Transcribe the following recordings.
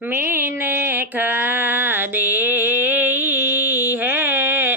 मीने खा दे है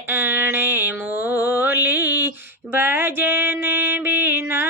अणे मोली भजन बिना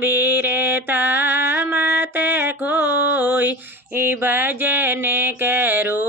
बिरता मत कोई भजन करो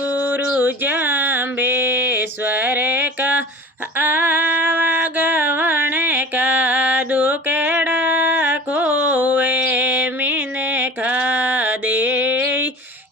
गुरु जम्बेश्वर का आवागमन का दुकड़ा कोवे मीने खा दे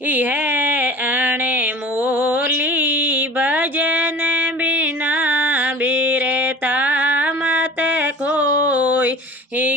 है अणे मोली भजन बिना बिरता मत कोई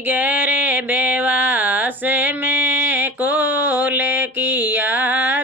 घर बेवास में कोल किया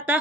था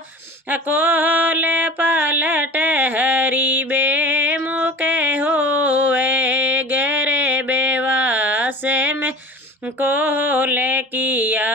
कोल पलट हरि बेमुख होए घर बेवास में कोल किया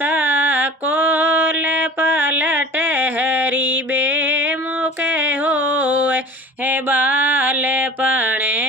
था कोल पलट हरि बेमुख होए है बालपणे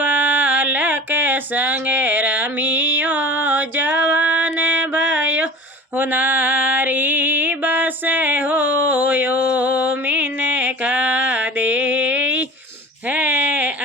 बालक संग रमियो जवान भयो हो नारी बस होयो मीने खा दे है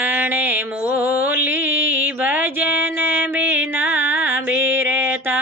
अणे मोली भजन बिना बिरता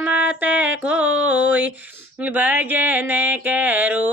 मत कोई भजन करो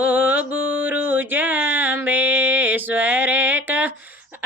गुरु जम्बेश्वर का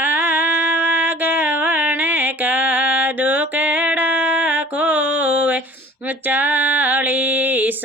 आवागमन का दुकड़ा कोवे 40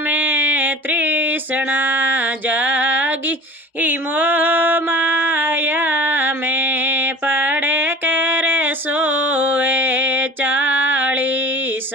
में तृष्णा जागी मोह माया में पड़ कर सोए 40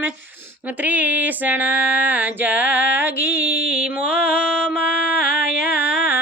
में तृष्णा जागी मोह माया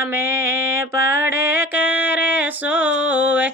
में पड़ कर सोए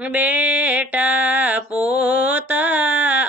बेटा पोता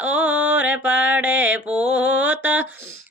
और पड़े पोता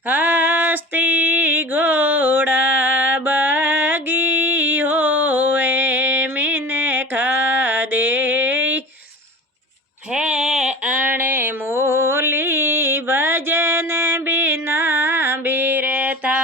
हस्ती घोड़ा बगी होए मीने खा दे है अणे मोली भजन बिना बिरता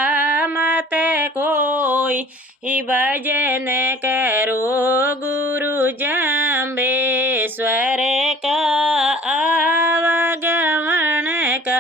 मत कोई भजन करो गुरु जम्बेश्वर का आवागमन का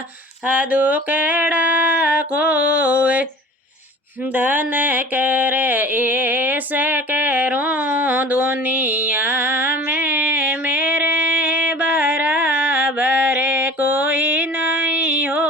दुकड़ा कोवे धन कर ऐस करो दुनिया में मेरे बराबर कोई नहीं हो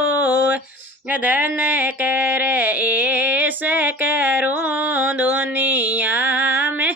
धन कर ऐस करो दुनिया में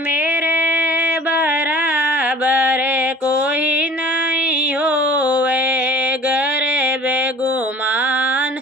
मेरे बराबर कोई नहीं होवे गर्भ गुमान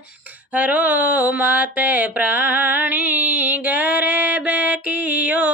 हरो मत प्राणी गर्भ कियो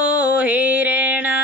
हिरणा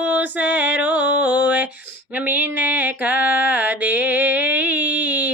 कुश रोवे मीने खा दे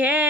है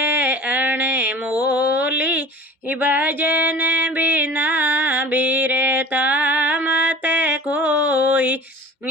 अणे मोली भजन बिना बिरता मत कोई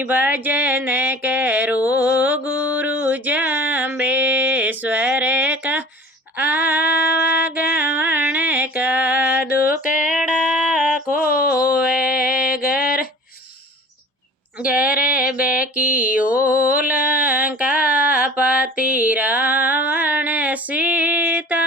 भजन करो गुरु जम्बेश्वर का आवागमन का दुकड़ा कोवे घर बेकियो लंका पति रावण सीता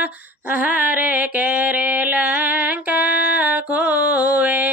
हर कर लंका खोवे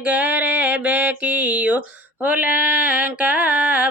घर बेकियो लंका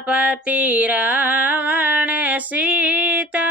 पति रावण सीता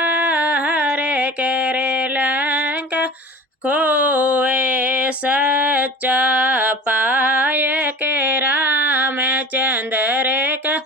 हर कर लंका खोए सच्चा पाय के रामचंद्र का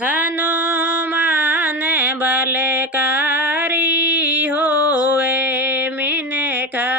हनुमान बलकारी होवे मीने खा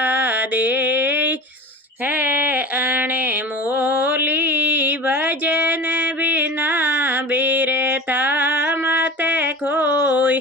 दे है अणे मोली भजन बिना बिरता मत कोई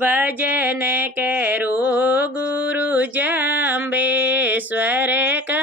भजन करो गुरु जम्बेश्वर का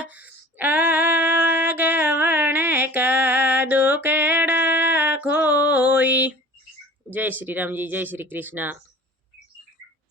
आवागमन का दुकड़ा खोई। जय श्री राम जी, जय श्री कृष्ण।